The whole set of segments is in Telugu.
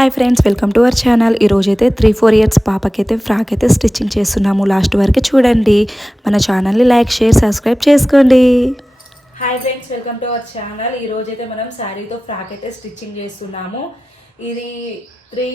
Hi friends, welcome to our channel. ఈరోజైతే 3-4 ఇయర్స్ పాపకైతే ఫ్రాక్ అయితే స్టిచ్చింగ్ చేస్తున్నాము. లాస్ట్ వరకు చూడండి. మన ఛానల్ని లైక్, షేర్, సబ్స్క్రైబ్ చేసుకోండి. Hi friends, welcome to our channel. ఈరోజైతే మనం శారీతో ఫ్రాక్ అయితే స్టిచ్చింగ్ చేస్తున్నాము. ఇది 3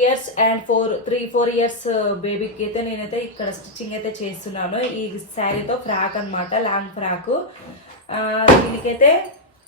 ఇయర్స్ అండ్ 4 ఇయర్స్ బేబీకి అయితే నేనైతే ఇక్కడ స్టిచ్చింగ్ అయితే చేస్తున్నాను. ఈ శారీతో ఫ్రాక్ అనమాట, లాంగ్ ఫ్రాక్. దీనికైతే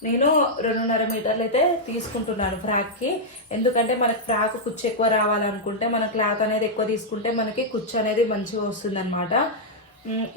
నేను 2.5 మీటర్లు అయితే తీసుకుంటున్నాను ఫ్రాక్కి. ఎందుకంటే మనకి ఫ్రాక్ కుచ్చు ఎక్కువ రావాలనుకుంటే మన క్లాత్ అనేది ఎక్కువ తీసుకుంటే మనకి కుచ్చు అనేది మంచిగా వస్తుంది అనమాట.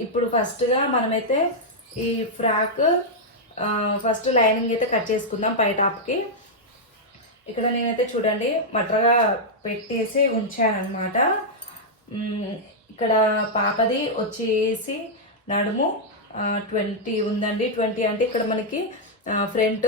ఇప్పుడు ఫస్ట్గా మనమైతే ఈ ఫ్రాక్ ఫస్ట్ లైనింగ్ అయితే కట్ చేసుకుందాం పై టాప్కి. ఇక్కడ నేనైతే చూడండి మట్రగా పెట్టేసి ఉంచానమాట. ఇక్కడ పాపది వచ్చేసి నడుము 20 ఉందండి. 20 అంటే ఇక్కడ మనకి ఫ్రంట్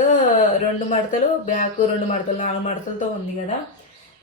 2 మడతలు, బ్యాక్ 2 మడతలు, 4 మడతలతో ఉంది కదా.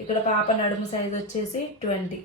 ఇక్కడ పాప నడుము సైజ్ వచ్చేసి 20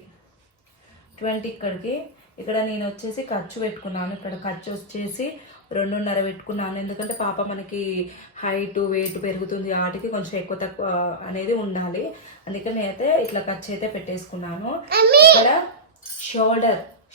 ఇక్కడికి. ఇక్కడ నేను వచ్చేసి ఖర్చు పెట్టుకున్నాను. ఇక్కడ ఖర్చు వచ్చేసి 2.5 పెట్టుకున్నాను. ఎందుకంటే పాప మనకి హైట్ వెయిట్ పెరుగుతుంది, వాటికి కొంచెం ఎక్కువ తక్కువ అనేది ఉండాలి. అందుకని నేనైతే ఇట్లా ఖర్చు అయితే పెట్టేసుకున్నాను. ఇక్కడ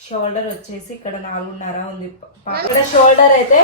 షోల్డర్ వచ్చేసి ఇక్కడ 4.5 ఉంది. ఇక్కడ షోల్డర్ అయితే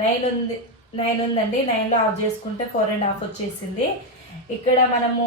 9 ఉందండి. 9లో ఆఫ్ చేసుకుంటే 4.5 వచ్చేసింది. ఇక్కడ మనము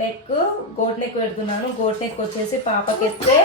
నెక్ గోట్ నెక్ పెడుతున్నాను. గోట్ నెక్ వచ్చేసి పాపకెత్తే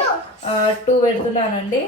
2 పెడుతున్నానండి.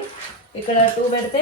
ఇక్కడ 2 పెడితే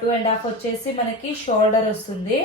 2.5 వచ్చేసి మనకి షోల్డర్ వస్తుంది.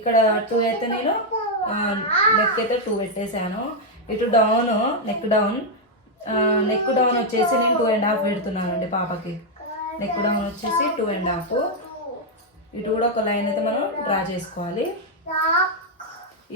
ఇక్కడ 2 అయితే నేను నెక్ అయితే 2 పెట్టేశాను. ఇటు డౌన్ నెక్ డౌన్ వచ్చేసి నేను 2.5 పెడుతున్నానండి పాపకి. నెక్ డౌన్ వచ్చేసి 2.5. ఇటు కూడా ఒక లైన్ అయితే మనం డ్రా చేసుకోవాలి.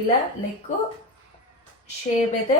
ఇలా నెక్ షేప్ అయితే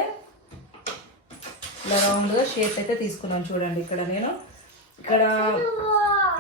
ఇలా రౌండ్గా షేప్ అయితే తీసుకున్నాను చూడండి. ఇక్కడ నేను ఇక్కడ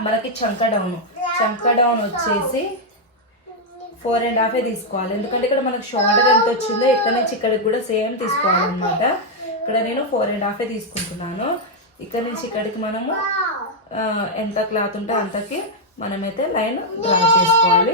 మనకి చంక డౌన్ వచ్చేసి 4.5 తీసుకోవాలి. ఎందుకంటే ఇక్కడ మనకి షోల్డర్ ఎంత వచ్చిందో ఇక్కడ నుంచి ఇక్కడికి కూడా సేమ్ తీసుకోవాలన్నమాట. ఇక్కడ నేను 4.5 తీసుకుంటున్నాను. ఇక్కడ నుంచి ఇక్కడికి మనము ఎంత క్లాత్ ఉంటే అంతకి మనమైతే లైన్ డ్రా చేసుకోవాలి.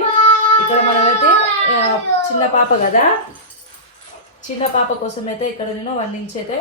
ఇక్కడ మనమైతే చిన్న పాప కదా, చిన్న పాప కోసం అయితే ఇక్కడ నేను 1 ఇంచ్ అయితే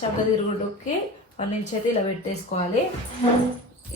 చంక తిరుగుడుకి 1 ఇంచ్ అయితే ఇలా పెట్టేసుకోవాలి.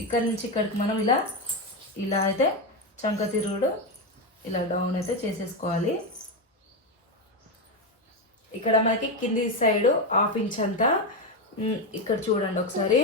ఇక్కడ నుంచి ఇక్కడికి మనం ఇలా అయితే చంక తిరుగుడు ఇలా డౌన్ అయితే చేసేసుకోవాలి. ఇక్కడ మనకి కింది సైడ్ 1/2 ఇంచ్ అంతా ఇక్కడ చూడండి ఒకసారి.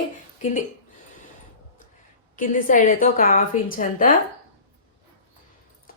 కింది సైడ్ అయితే ఒక 1/2 ఇంచ్ అంతా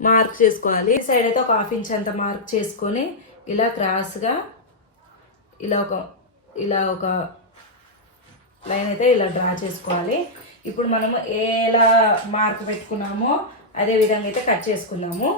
మార్క్ చేసుకోవాలి. సైడ్ అయితే ఒక 1/2 ఇంచ్ అంతా మార్క్ చేసుకొని ఇలా క్రాస్గా ఇలా ఒక లైన్ అయితే ఇలా డ్రా చేసుకోవాలి. ఇప్పుడు మనము ఎలా మార్క్ పెట్టుకున్నామో అదే విధంగా అయితే కట్ చేసుకున్నాము.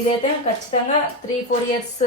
ఇదైతే ఖచ్చితంగా 3-4 ఇయర్స్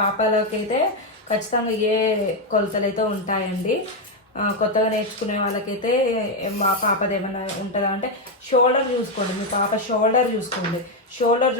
పాపలకైతే ఖచ్చితంగా ఏ కొలతలు అయితే ఉంటాయండి. కొత్తగా నేర్చుకునే వాళ్ళకైతే మా పాపది ఏమైనా ఉంటుందా అంటే షోల్డర్ చూసుకోండి. మీ పాప షోల్డర్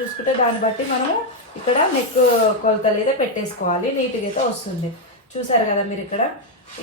చూసుకుంటే దాన్ని బట్టి మనము ఇక్కడ నెక్ కొలతలు అయితే పెట్టేసుకోవాలి. నీట్గా అయితే వస్తుంది. చూసారు కదా మీరు.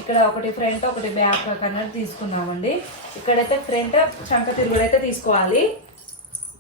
ఇక్కడ ఒకటి ఫ్రంట్ ఒకటి బ్యాక్ అన్నట్టు తీసుకున్నామండి. ఇక్కడైతే ఫ్రంట్ చంక తిరుగుడు అయితే తీసుకోవాలి.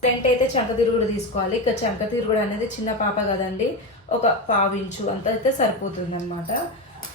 ఫ్రంట్ అయితే చంక తిరుగుడు తీసుకోవాలి. ఇక్కడ చంక తిరుగుడు అనేది చిన్న పాప కదండి, ఒక 1/2 ఇంచు అంత అయితే సరిపోతుంది అనమాట.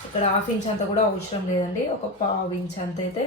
ఇక్కడ 1/2 ఇంచ్ అంత కూడా అవసరం లేదండి, ఒక 1/2 ఇంచ్ అంత అయితే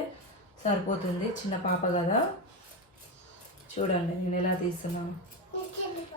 సరిపోతుంది. చిన్న పాప కదా. చూడండి నేను ఎలా తీస్తున్నాను.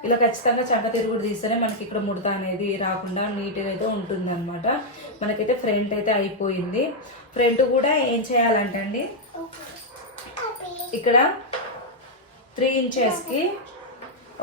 ఇలా ఖచ్చితంగా చంక తిరుగుడు తీస్తేనే మనకి ఇక్కడ ముడత అనేది రాకుండా నీట్గా అయితే ఉంటుంది అనమాట. మనకైతే ఫ్రంట్ అయితే అయిపోయింది. ఫ్రంట్ కూడా ఏం చేయాలంటే అండి, ఇక్కడ 3 ఇంచెస్కి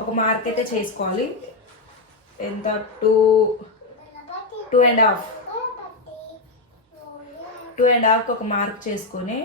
ఒక మార్క్ అయితే చేసుకోవాలి. ఎంత 2.5 ఒక మార్క్ చేసుకొని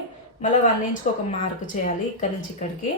మళ్ళీ 1 ఇంచ్కి ఒక మార్క్ చేయాలి. ఇక్కడ నుంచి ఇక్కడికి.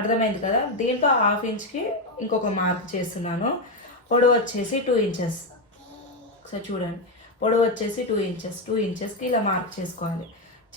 అర్థమైంది కదా. దీంట్లో 1/2 ఇంచ్కి ఇంకొక మార్క్ చేస్తున్నాను. పొడవు వచ్చేసి 2 ఇంచెస్. ఒకసారి చూడండి, పొడవు వచ్చేసి 2 ఇంచెస్కి ఇలా మార్క్ చేసుకోవాలి.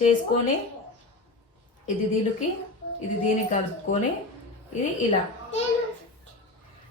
చేసుకొని ఇది దీనికి కలుపుకొని ఇది ఇలా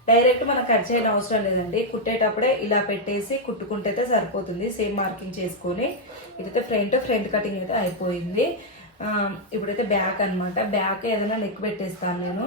డైరెక్ట్ మనం కట్ చేయని అవసరం లేదండి. కుట్టేటప్పుడే ఇలా పెట్టేసి కుట్టుకుంటే అయితే సరిపోతుంది. సేమ్ మార్కింగ్ చేసుకొని ఇదైతే ఫ్రంట్ కటింగ్ అయితే అయిపోయింది. ఇప్పుడైతే బ్యాక్ అనమాట. బ్యాక్ ఏదైనా నెక్ పెట్టేస్తాను నేను.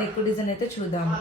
నెక్ డిజైన్ అయితే చూద్దాము.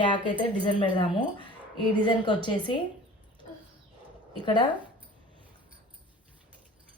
బ్యాక్ అయితే డిజైన్ పెడదాము. ఈ డిజైన్కి వచ్చేసి ఇక్కడ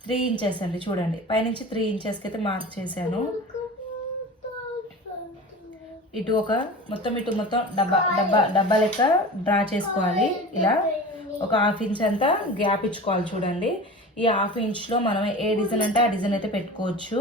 3 ఇంచెస్ అండి. చూడండి, పైనుంచి 3 ఇంచెస్కి అయితే మార్క్ చేశాను. ఇటు మొత్తం డబ్బా లెక్క డ్రా చేసుకోవాలి. ఇలా ఒక 1/2 ఇంచ్ అంతా గ్యాప్ ఇచ్చుకోవాలి. చూడండి, ఈ 1/2 ఇంచ్లో మనం ఏ డిజైన్ అంటే ఆ డిజైన్ అయితే పెట్టుకోవచ్చు.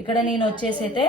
ఇక్కడ నేను వచ్చేసి అయితే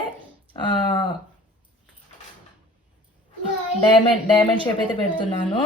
డైమండ్ షేప్ అయితే పెడుతున్నాను.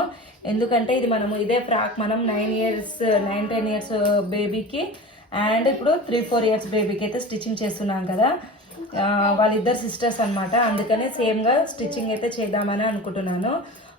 ఎందుకంటే ఇది ఇదే ఫ్రాక్ మనం 9-10 ఇయర్స్ బేబీకి అండ్ ఇప్పుడు 3-4 ఇయర్స్ బేబీకి అయితే స్టిచ్చింగ్ చేస్తున్నాం కదా. వాళ్ళిద్దరు సిస్టర్స్ అనమాట. అందుకనే సేమ్గా స్టిచ్చింగ్ అయితే చేద్దామని అనుకుంటున్నాను.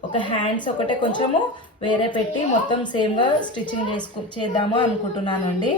ఒక హ్యాండ్స్ ఒకటే కొంచెము వేరే పెట్టి మొత్తం సేమ్గా స్టిచ్చింగ్ చేద్దాము అనుకుంటున్నాను అండి.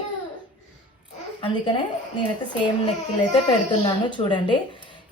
అందుకనే నేనైతే సేమ్ నెక్లు అయితే పెడుతున్నాను. చూడండి,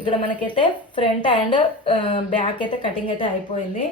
ఇక్కడ మనకైతే ఫ్రంట్ అండ్ బ్యాక్ అయితే కటింగ్ అయితే అయిపోయింది.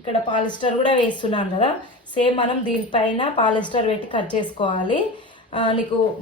ఇక్కడ పాలిస్టర్ కూడా వేస్తున్నాను కదా. సేమ్ మనం దీనిపైన పాలిస్టర్ పెట్టి కట్ చేసుకోవాలి.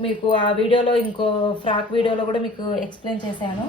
మీకు ఆ వీడియోలో ఇంకో ఫ్రాక్ వీడియోలో కూడా మీకు ఎక్స్ప్లెయిన్ చేశాను.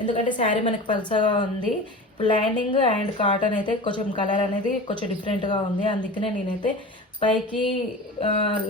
ఎందుకంటే శారీ మనకి పల్సగా ఉంది. ఇప్పుడు లైనింగ్ అండ్ కాటన్ అయితే కొంచెం కలర్ అనేది కొంచెం డిఫరెంట్గా ఉంది. అందుకనే నేనైతే పైకి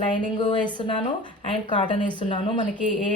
లైనింగ్ వేస్తున్నాను అండ్ కాటన్ వేస్తున్నాను. మనకి ఏ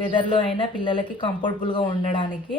వెదర్లో అయినా పిల్లలకి కంఫర్టబుల్గా ఉండడానికి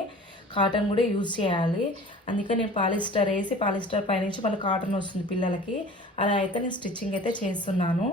కాటన్ కూడా యూజ్ చేయాలి. అందుకే నేను పాలిస్టర్ వేసి పాలిస్టర్ పైనుంచి మళ్ళీ కాటన్ వస్తుంది పిల్లలకి. అలా అయితే నేను స్టిచ్చింగ్ అయితే చేస్తున్నాను.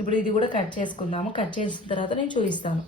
ఇప్పుడు ఇది కూడా కట్ చేసుకుందాము. కట్ చేసిన తర్వాత నేను చూపిస్తాను.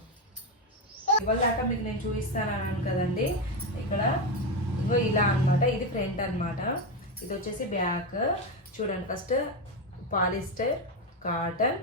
ఇవాళ దాకా మీకు నేను చూపిస్తాను అన్నాను కదండి. ఇక్కడ ఇలా అనమాట. ఇది ఫ్రంట్ అనమాట. ఇది వచ్చేసి బ్యాక్. చూడండి, first polyester, cotton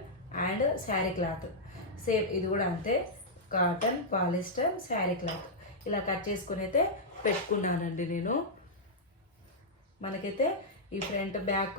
and sari cloth. Same ఇది కూడా అంతే, కాటన్, పాలిస్టర్, శారీ క్లాత్. ఇలా కట్ చేసుకుని అయితే పెట్టుకున్నానండి నేను. మనకైతే ఈ ఫ్రంట్ బ్యాక్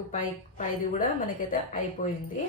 పైది కూడా మనకైతే అయిపోయింది.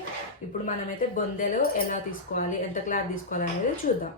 ఇప్పుడు మనమైతే బొందెలు ఎలా తీసుకోవాలి, ఎంత క్లాత్ తీసుకోవాలి అనేది చూద్దాం.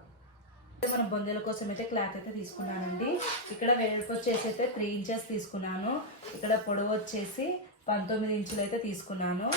మనం బొందెల కోసం అయితే క్లాత్ అయితే తీసుకున్నానండి. ఇక్కడ వెడల్పు వచ్చేసి అయితే 3 ఇంచెస్ తీసుకున్నాను. ఇక్కడ పొడవు వచ్చేసి 19 ఇంచులు అయితే తీసుకున్నాను.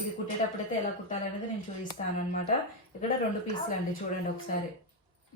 ఇది కుట్టేటప్పుడు అయితే ఎలా కుట్టాలనేది నేను చూపిస్తాను అనమాట. ఇక్కడ 2 పీసులు అండి. చూడండి ఒకసారి,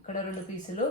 ఇక్కడ 2 పీసులు.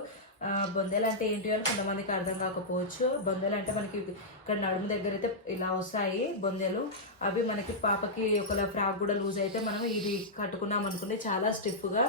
బొందెలు అంటే ఏంటి అని కొంతమందికి అర్థం కాకపోవచ్చు. బొందెలు అంటే మనకి ఇక్కడ నడుము దగ్గర అయితే ఇలా వస్తాయి బొందెలు. అవి మనకి పాపకి ఒకవేళ ఫ్రాక్ కూడా లూజ్ అయితే మనం ఇది కట్టుకున్నాం అనుకుంటే చాలా స్టిఫ్గా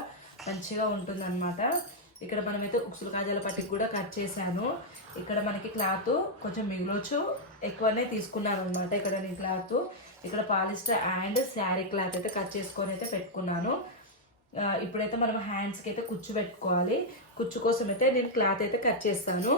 మంచిగా ఉంటుంది అనమాట. ఇక్కడ మనమైతే ఉక్సులు కాజాల పట్టికి కూడా కట్ చేశాను. ఇక్కడ మనకి క్లాత్ కొంచెం మిగిలొచ్చు, ఎక్కువనే తీసుకున్నాను అనమాట. ఇక్కడ నేను క్లాత్ ఇక్కడ పాలిస్టర్ అండ్ శారీ క్లాత్ అయితే కట్ చేసుకొని అయితే పెట్టుకున్నాను. ఇప్పుడైతే మనం హ్యాండ్స్కి అయితే కుచ్చు పెట్టుకోవాలి. కుచ్చు కోసం అయితే నేను క్లాత్ అయితే కట్ చేస్తాను.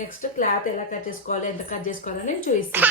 నెక్స్ట్ క్లాత్ ఎలా కట్ చేసుకోవాలి, ఎంత కట్ చేసుకోవాలని నేను చూపిస్తాను.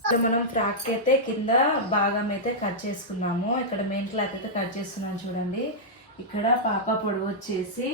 ఇక్కడ మనం ఫ్రాక్ అయితే కింద భాగం అయితే కట్ చేసుకున్నాము. ఇక్కడ మెయిన్ క్లాత్ అయితే కట్ చేస్తున్నాను. చూడండి, ఇక్కడ పాప పొడవు వచ్చేసి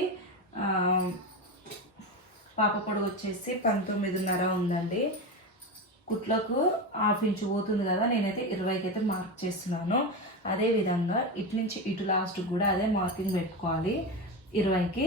19.5 ఉందండి. కుట్లకు 1/2 ఇంచు పోతుంది కదా. నేనైతే 20కి అయితే మార్క్ చేస్తున్నాను. అదేవిధంగా ఇటు నుంచి ఇటు లాస్ట్ కూడా అదే మార్కింగ్ పెట్టుకోవాలి 20కి.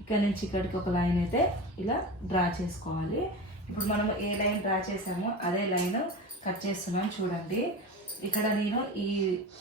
ఇక్కడ నుంచి ఇక్కడికి ఒక లైన్ అయితే ఇలా డ్రా చేసుకోవాలి. ఇప్పుడు మనం ఏ లైన్ డ్రా చేసామో అదే లైన్ కట్ చేస్తున్నాను. చూడండి, ఇక్కడ నేను ఈ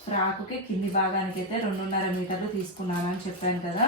ఫ్రాకుకి కింది భాగానికి అయితే 2.5 మీటర్లు తీసుకున్నాను అని చెప్పాను కదా.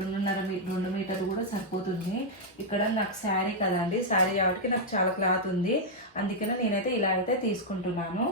2 మీటర్లు కూడా సరిపోతుంది. ఇక్కడ నాకు శారీ కదండి, శారీ కాబట్టి నాకు చాలా క్లాత్ ఉంది. అందుకనే నేనైతే ఇలా అయితే తీసుకుంటున్నాను.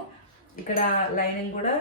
ఇక్కడ లైనింగ్ కూడా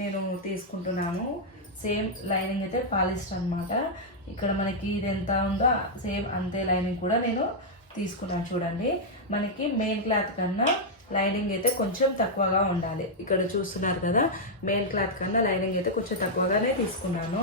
నేను తీసుకుంటున్నాను. సేమ్ లైనింగ్ అయితే పాలిస్టర్ అనమాట. ఇక్కడ మనకి ఇది ఎంత ఉందో సేమ్ అంతే లైనింగ్ కూడా నేను తీసుకున్నాను. చూడండి, మనకి మెయిన్ క్లాత్ కన్నా లైనింగ్ అయితే కొంచెం తక్కువగా ఉండాలి. ఇక్కడ చూస్తున్నారు కదా, మెయిన్ క్లాత్ కన్నా లైనింగ్ అయితే కొంచెం తక్కువగానే తీసుకున్నాను.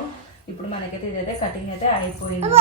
ఇప్పుడు మనకైతే ఇదైతే కటింగ్ అయితే అయిపోయింది.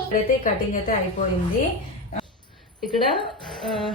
ఇప్పుడైతే కటింగ్ అయితే అయిపోయింది. ఇక్కడ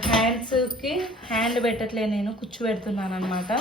హ్యాండ్స్కి హ్యాండ్ పెట్టట్లే, నేను కుచ్చు పెడుతున్నాను అనమాట.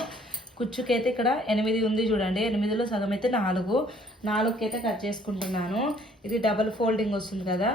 కుచ్చుకి అయితే ఇక్కడ 8 ఉంది. చూడండి, 8లో సగం అయితే 4కి అయితే కట్ చేసుకుంటున్నాను. ఇది డబల్ ఫోల్డింగ్ వస్తుంది కదా.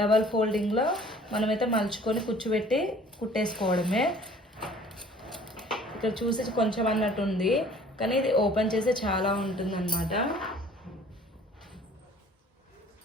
డబల్ ఫోల్డింగ్లో మనమైతే మలుచుకొని కుచ్చు పెట్టి కుట్టేసుకోవడమే. ఇక్కడ చూసి కొంచెం అన్నట్టు ఉంది, కానీ ఇది ఓపెన్ చేస్తే చాలా ఉంటుంది అన్నమాట.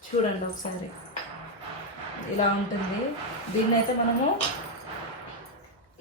చూడండి ఒకసారి, ఇలా ఉంటుంది. దీన్ని అయితే మనము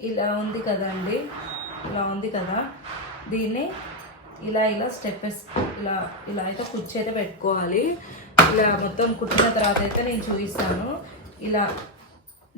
ఇలా ఉంది కదండి, ఇలా ఉంది కదా, దీన్ని ఇలా ఇలా స్టెప్స్ ఇలా ఇలా అయితే కుర్చీ అయితే పెట్టుకోవాలి. ఇలా మొత్తం కుట్టిన తర్వాత అయితే నేను చూపిస్తాను. ఇలా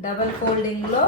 డబల్ ఫోల్డింగ్లో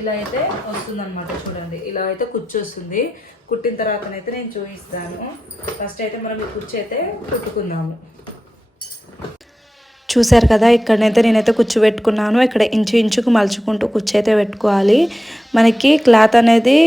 ఇలా అయితే వస్తుందన్నమాట. చూడండి, ఇలా అయితే కుర్చీ వస్తుంది. కుట్టిన తర్వాతనైతే నేను చూపిస్తాను. ఫస్ట్ అయితే మనం ఈ కుర్చీ అయితే కుట్టుకుందాము. చూసారు కదా, ఇక్కడనైతే నేనైతే కుర్చీ పెట్టుకున్నాను. ఇక్కడ ఇంచు ఇంచుకు మలుచుకుంటూ కుర్చీ అయితే పెట్టుకోవాలి. మనకి క్లాత్ అనేది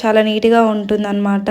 చాలా నీట్గా ఉంటుంది అనమాట.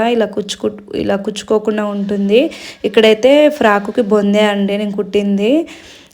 ఇలా కుచ్చుకోకుండా ఉంటుంది. ఇక్కడైతే ఫ్రాకుకి బొందే అండి నేను కుట్టింది.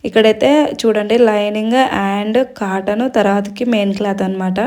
ఇక్కడైతే చూడండి, లైనింగ్ అండ్ కాటన్, తర్వాతకి మెయిన్ క్లాత్ అనమాట.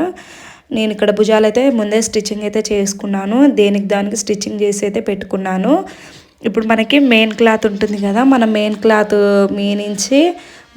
నేను ఇక్కడ భుజాలు అయితే ముందే స్టిచ్చింగ్ అయితే చేసుకున్నాను. దానికి స్టిచ్చింగ్ చేసి అయితే పెట్టుకున్నాను. ఇప్పుడు మనకి మెయిన్ క్లాత్ ఉంటుంది కదా, మన మెయిన్ క్లాత్ నుంచి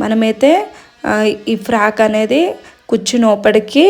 మనమైతే ఈ ఫ్రాక్ అనేది కుచ్చినోపడికి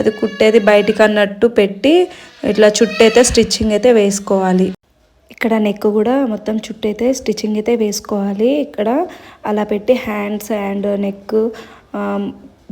అది కుట్టేది బయటికి అన్నట్టు పెట్టి ఇట్లా చుట్టైతే స్టిచ్చింగ్ అయితే వేసుకోవాలి. ఇక్కడ నెక్ కూడా మొత్తం చుట్టూ అయితే స్టిచ్చింగ్ అయితే వేసుకోవాలి. ఇక్కడ అలా పెట్టి hands and neck,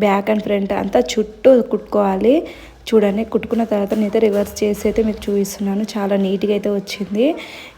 back and front అంతా చుట్టూ కుట్టుకోవాలి. చూడండి, కుట్టుకున్న తర్వాత నేనైతే రివర్స్ చేసి అయితే మీకు చూపిస్తున్నాను. చాలా నీట్గా అయితే వచ్చింది.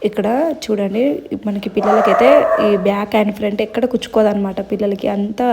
ఇక్కడ చూడండి, మనకి పిల్లలకైతే ఈ బ్యాక్ అండ్ ఫ్రంట్ ఎక్కడ కుచ్చుకోదనమాట. పిల్లలకి అంతా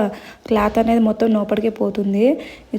క్లాత్ అనేది మొత్తం లోపలికే పోతుంది.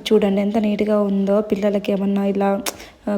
చూడండి ఎంత నీట్గా ఉందో. పిల్లలకి ఏమన్నా ఇలా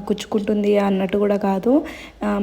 కుచ్చుకుంటుంది అన్నట్టు కూడా కాదు.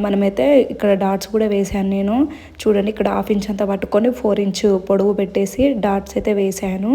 మనమైతే ఇక్కడ డాట్స్ కూడా వేసాను నేను. చూడండి, ఇక్కడ 1/2 ఇంచ్ అంతా పట్టుకొని 4 ఇంచ్ పొడవు పెట్టేసి డాట్స్ అయితే వేసాను.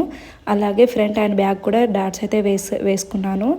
అలాగే ఫ్రంట్ అండ్ బ్యాక్ కూడా డాట్స్ అయితే వేసుకున్నాను.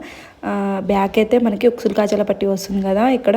బ్యాక్ అయితే మనకి ఉక్సులు కాజాల పట్టి వస్తుంది కదా, ఇక్కడ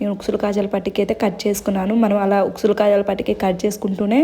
నేను ఉక్సులు కాజాల పట్టికి అయితే కట్ చేసుకున్నాను. మనం అలా ఉక్సులు కాజాల పట్టికి కట్ చేసుకుంటూనే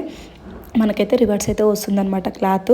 మనకైతే రివర్స్ అయితే వస్తుందన్నమాట. క్లాత్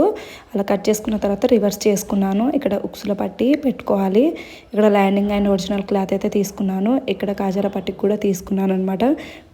అలా కట్ చేసుకున్న తర్వాత రివర్స్ చేసుకున్నాను. ఇక్కడ ఉక్సుల పట్టి పెట్టుకోవాలి. ఇక్కడ లైనింగ్ అండ్ ఒరిజినల్ క్లాత్ అయితే తీసుకున్నాను. ఇక్కడ కాజాల పట్టికి కూడా తీసుకున్నాను అనమాట.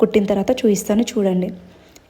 కుట్టిన తర్వాత చూపిస్తాను చూడండి.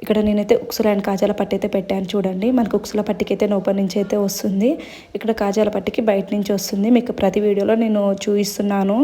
ఇక్కడ నేనైతే ఉక్సుల అండ్ కాజాల పట్టి అయితే పెట్టాను. చూడండి, మనకు ఉక్సుల పట్టికి అయితే లోపల నుంచి అయితే వస్తుంది. ఇక్కడ కాజాల పట్టికి బయట నుంచి వస్తుంది. మీకు ప్రతి వీడియోలో నేను చూపిస్తున్నాను.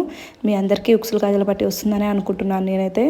మీ అందరికీ ఉక్సుల కాజాల పట్టి వస్తుందని అనుకుంటున్నాను నేనైతే.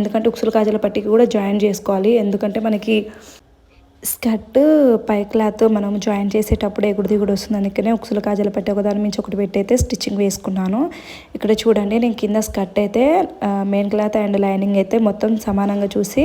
ఎందుకంటే ఉక్సుల కాజాల పట్టికి కూడా జాయిన్ చేసుకోవాలి. ఎందుకంటే మనకి స్కర్ట్ పై క్లాత్ మనం జాయిన్ చేసేటప్పుడు ఎగుడు దిగుడు వస్తుంది. అందుకనే ఉక్సుల కాజాల పట్టి ఒకదాని మించి ఒకటి పెట్టి అయితే స్టిచ్చింగ్ వేసుకున్నాను. ఇక్కడ చూడండి, నేను కింద స్కర్ట్ అయితే మెయిన్ క్లాత్ అండ్ లైనింగ్ అయితే మొత్తం సమానంగా చూసి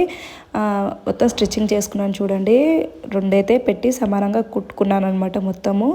మొత్తం స్టిచ్చింగ్ చేసుకున్నాను. చూడండి, రెండైతే పెట్టి సమానంగా కుట్టుకున్నాను అనమాట మొత్తము.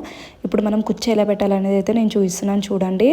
ఇప్పుడు మనం కుర్చీ ఎలా పెట్టాలనేది అయితే నేను చూపిస్తున్నాను చూడండి.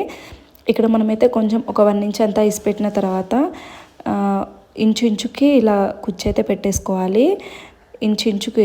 ఇక్కడ మనమైతే కొంచెం ఒక 1 ఇంచ్ అంతా ఇసి పెట్టిన తర్వాత ఇంచు ఇంచుకి ఇలా కుర్చీ అయితే పెట్టేసుకోవాలి. ఇంచుకి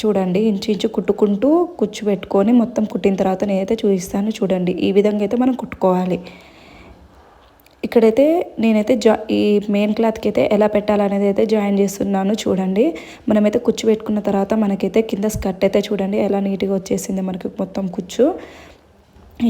చూడండి, ఇంచు కుట్టుకుంటూ కుచ్చు పెట్టుకొని మొత్తం కుట్టిన తర్వాత నేనైతే చూపిస్తాను చూడండి. ఈ విధంగా అయితే మనం కుట్టుకోవాలి. ఇక్కడైతే నేనైతే ఈ మెయిన్ క్లాత్కి అయితే ఎలా పెట్టాలనేది అయితే జాయిన్ చేస్తున్నాను చూడండి. మనమైతే కుచ్చు పెట్టుకున్న తర్వాత మనకైతే కింద స్కర్ట్ అయితే చూడండి ఎలా నీట్గా వచ్చేసింది. మనకి మొత్తం కుచ్చు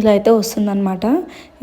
ఇలా అయితే వస్తుందన్నమాట.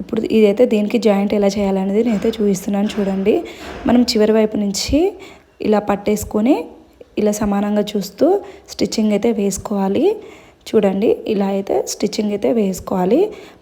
ఇప్పుడు ఇదైతే దీనికి జాయింట్ ఎలా చేయాలనేది నేనైతే చూపిస్తున్నాను చూడండి. మనం చివరి వైపు నుంచి ఇలా పట్టేసుకొని ఇలా సమానంగా చూస్తూ స్టిచ్చింగ్ అయితే వేసుకోవాలి. చూడండి, ఇలా అయితే స్టిచ్చింగ్ అయితే వేసుకోవాలి.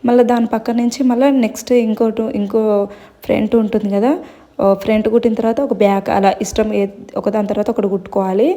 మళ్ళీ దాని పక్క నుంచి మళ్ళీ నెక్స్ట్ ఇంకో ఫ్రంట్ ఉంటుంది కదా, ఫ్రంట్ కుట్టిన తర్వాత ఒక బ్యాక్ అలా ఒకదాని తర్వాత ఒకటి కుట్టుకోవాలి.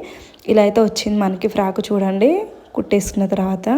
ఇలా అయితే వచ్చింది మనకి ఫ్రాక్. చూడండి, కుట్టేసుకున్న తర్వాత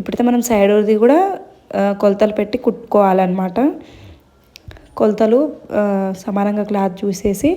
ఇప్పుడైతే మనం సైడ్ది కూడా కొలతలు పెట్టి కుట్టుకోవాలన్నమాట. కొలతలు సమానంగా క్లాత్ చూసేసి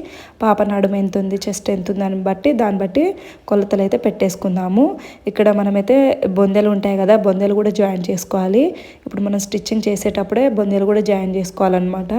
పాప నడుము ఎంత ఉంది, చెస్ట్ ఎంత ఉంది దాన్ని బట్టి కొలతలు అయితే పెట్టేసుకుందాము. ఇక్కడ మనమైతే బొందెలు ఉంటాయి కదా, బొందెలు కూడా జాయిన్ చేసుకోవాలి. ఇప్పుడు మనం స్టిచ్చింగ్ చేసేటప్పుడే బొందెలు కూడా జాయిన్ చేసుకోవాలన్నమాట.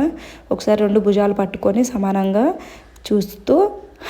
ఒకసారి 2 భుజాలు పట్టుకొని సమానంగా చూస్తూ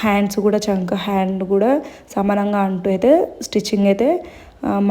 హ్యాండ్స్ కూడా హ్యాండ్ కూడా సమానంగా అంటూ అయితే స్టిచ్చింగ్ అయితే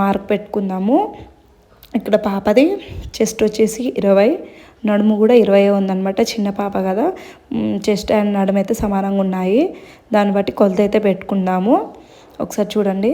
మార్క్ పెట్టుకుందాము. ఇక్కడ పాపది చెస్ట్ వచ్చేసి 20, నడుము కూడా 20 ఉందన్నమాట. చిన్న పాప కదా, చెస్ట్ అండ్ నడుము అయితే సమానంగా ఉన్నాయి. దాన్ని బట్టి కొలత అయితే పెట్టుకుందాము. ఒకసారి చూడండి,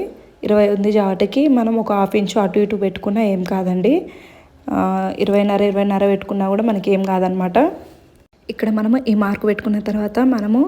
20 ఉంది జాటికి మనం ఒక 1/2 ఇంచు అటు ఇటు పెట్టుకున్నా ఏం కాదండి. 20.5 పెట్టుకున్నా కూడా మనకి ఏం కాదనమాట. ఇక్కడ మనము ఈ మార్క్ పెట్టుకున్న తర్వాత మనము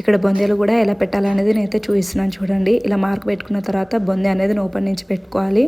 ఇక్కడ బొందెలు కూడా ఎలా పెట్టాలనేది నేనైతే చూపిస్తున్నాను చూడండి. ఇలా మార్క్ పెట్టుకున్న తర్వాత బొందె అనేది ఓపెన్ నుంచి పెట్టుకోవాలి.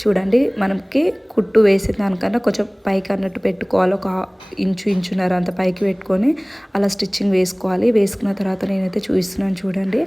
చూడండి మనకి కుట్టు వేసిన దానికన్నా కొంచెం పైకి అన్నట్టు పెట్టుకోవాలి. ఒక ఇంచున్నర అంత పైకి పెట్టుకొని అలా స్టిచ్చింగ్ వేసుకోవాలి. వేసుకున్న తర్వాత నేనైతే చూపిస్తున్నాను చూడండి.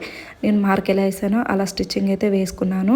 నేను మార్క్ ఎలా వేసానో అలా స్టిచ్చింగ్ అయితే వేసుకున్నాను.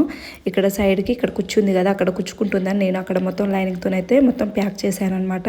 ఇక్కడ సైడ్కి ఇక్కడ కుచ్చుంది కదా, అక్కడ కుచ్చుకుంటుందని నేను అక్కడ మొత్తం లైనింగ్తోనైతే మొత్తం ప్యాక్ చేశాను అనమాట.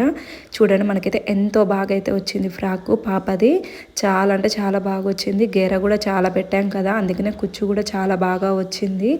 చూడండి మనకైతే ఎంతో బాగా అయితే వచ్చింది ఫ్రాక్ పాపది. చాలా అంటే చాలా బాగా వచ్చింది. గేర కూడా చాలా పెట్టాం కదా, అందుకనే కుచ్చు కూడా చాలా బాగా వచ్చింది.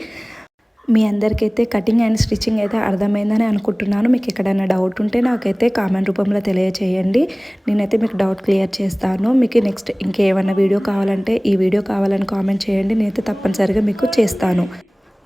మీ అందరికైతే కటింగ్ అండ్ స్టిచ్చింగ్ అయితే అర్థమైందని అనుకుంటున్నాను. మీకు ఎక్కడైనా డౌట్ ఉంటే నాకైతే కామెంట్ రూపంలో తెలియచేయండి. నేనైతే మీకు డౌట్ క్లియర్ చేస్తాను. మీకు నెక్స్ట్ ఇంకేమైనా వీడియో కావాలంటే ఈ వీడియో కావాలని కామెంట్ చేయండి. నేనైతే తప్పనిసరిగా మీకు చేస్తాను.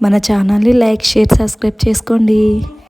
మన ఛానల్ని లైక్, షేర్, సబ్స్క్రైబ్ చేసుకోండి.